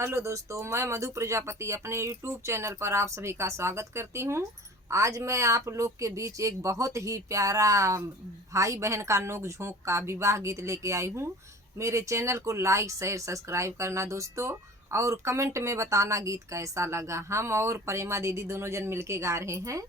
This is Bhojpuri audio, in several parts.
हेलो दोस्तों, मैं मधु प्रजापति अपने YouTube चैनल पर आप सभी का स्वागत करती हूँ। आज मैं आप लोग के बीच एक बहुत ही प्यारा भाई बहन का नोक झोंक का विवाह गीत लेके आई हूँ। मेरे चैनल को लाइक शेयर सब्सक्राइब करना दोस्तों, और कमेंट में बताना गीत कैसा लगा। हम और प्रेमा दीदी दोनों जन मिलके गा रहे हैं।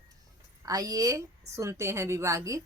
आइए सुनते हैं विवाह गीत।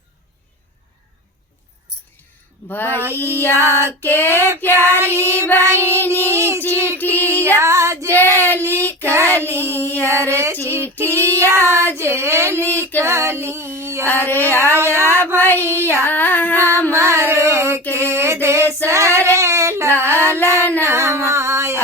भैया के प्यारी बहनी चिठिया जे लिखली, अरे चिठिया जे लिखली, अरे आया भैया हमारे के देश रे लालनमा,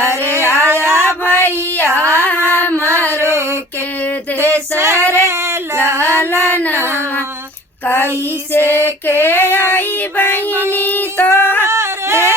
अरे आया भैया हमारे के देश रे लालनमा। कैसे के आई बहनी तो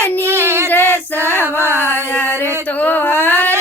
नींद सवार तोहर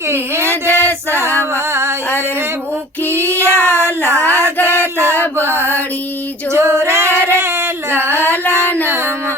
के सवार, भूखिया लागत बड़ी जोर रे लालनमा,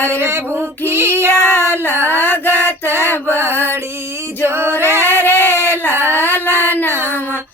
अरे भूखिया लागत बड़ी जोर रे लालनमा।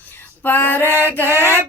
परग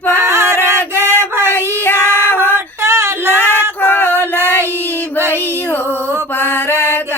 परग भैया होटल खोलई बई हो, परग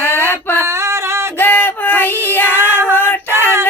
परग भैया होटल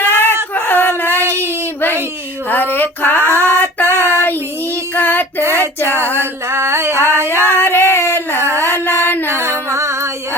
खोलई बई, अरे खाता ही कत चल आया रे लालनमा,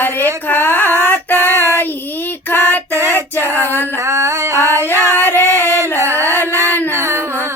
अरे खाता ही खत चल आया रे लालनमा।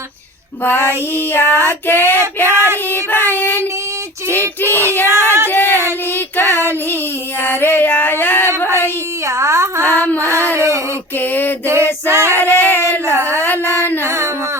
भैया के प्यारी बहनी चिठिया जे लिखली, अरे आया भैया हमारे के देश रे लालनमा,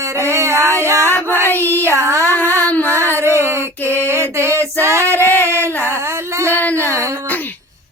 अरे आया भैया हमारे के देश रे लालनमा।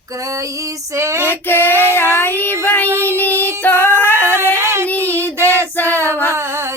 कैसे के आई बहनी तोहरे नींद सवा,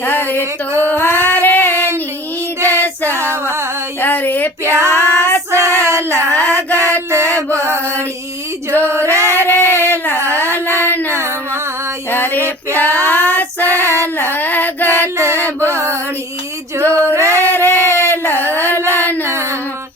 अरे तोहरे नींद सवा, अरे प्यास लागत बड़ी जोर रे लालनमा, अरे प्यास लागत बड़ी जोर रे लालनमा।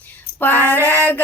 परग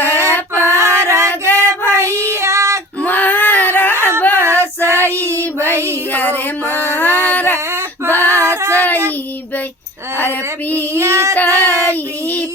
परग भैया मारा बसई भैया, अरे मारा बसई भई, अरे पीतई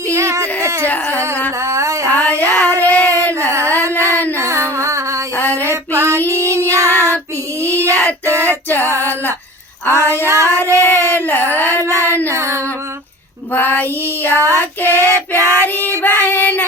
पीत चला आया रे लालनमा, अरे पीनिया पियत चला आया रे लालनमा। भैया के प्यारी बहन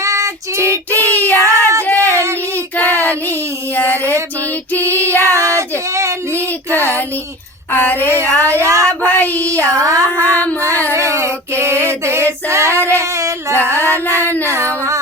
चिठिया जे लिखली, अरे चिठिया जे लिखली, अरे आया भैया हमारे के देश रे लालनमा,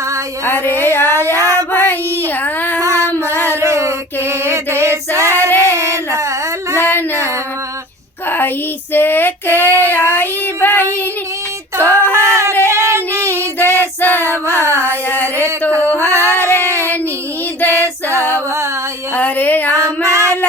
अरे आया भैया हमारे के देश रे लालनमा। कैसे के आई बहनी तोहरे नींद सवाय, अरे तोहरे नींद सवाय, अरे अमल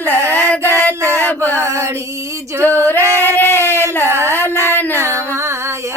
लगत बड़ी जोर रे लालनमा,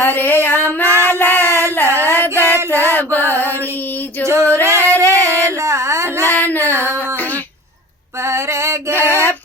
अरे अमल लगत बड़ी जोर रे लालनमा। परग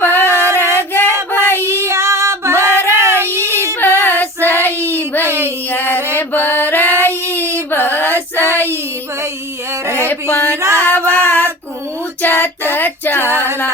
परग भैया बरई बसई भैया, रे बरई बसई भैया, रे पनावा कूचत चला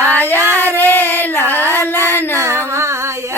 आया रे लालनमा,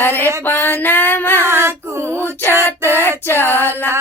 अरे पनावा कूचत चला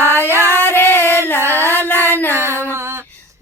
आया रे लालनमा।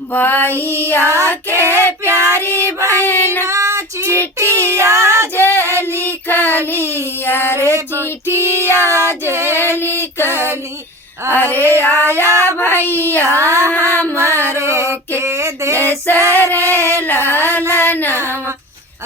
भैया के प्यारी बहन चिठिया जे लिखली, अरे चिठिया जे लिखली, अरे आया भैया हमारे के देश रे लालनमा,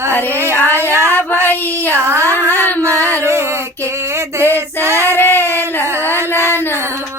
अरे आया भैया हमारे के देश रे लालनमा।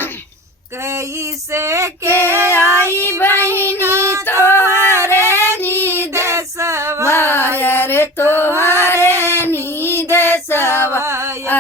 कैसे के आई बहनी तोहरे नींद सवाय, तोहरे नींद सवा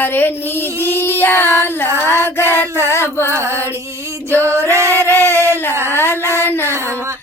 अरे नीदिया लागत बड़ी जोरे रे लालनवा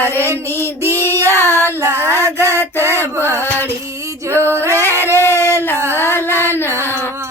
अरे नीदिया लागत बड़ी जोरे रे लालनवा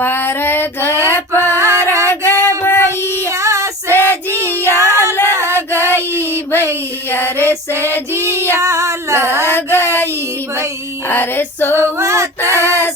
परग भैया से जिया लगई भैया रे से जिया लगई भैया अरे सोवत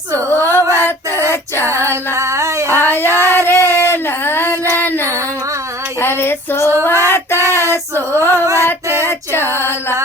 सोवत चला आया रे लालनवा अरे सोवत सोवत चला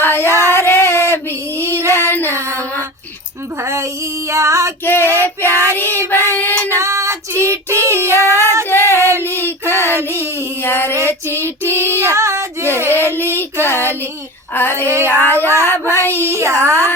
आया रे वीरनवा भैया के प्यारी बहना चिट्ठिया जे लिखली अरे चिट्ठिया जे लिखली अरे आया भैया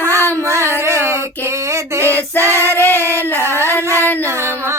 हमरे के देश रे लालनवा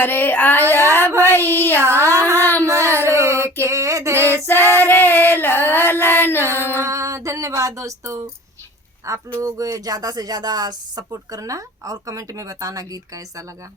अरे आया भैया हमरे के देश रे लालनवा। धन्यवाद दोस्तों, आप लोग ज़्यादा से ज़्यादा सपोर्ट करना और कमेंट में बताना गीत कैसा लगा।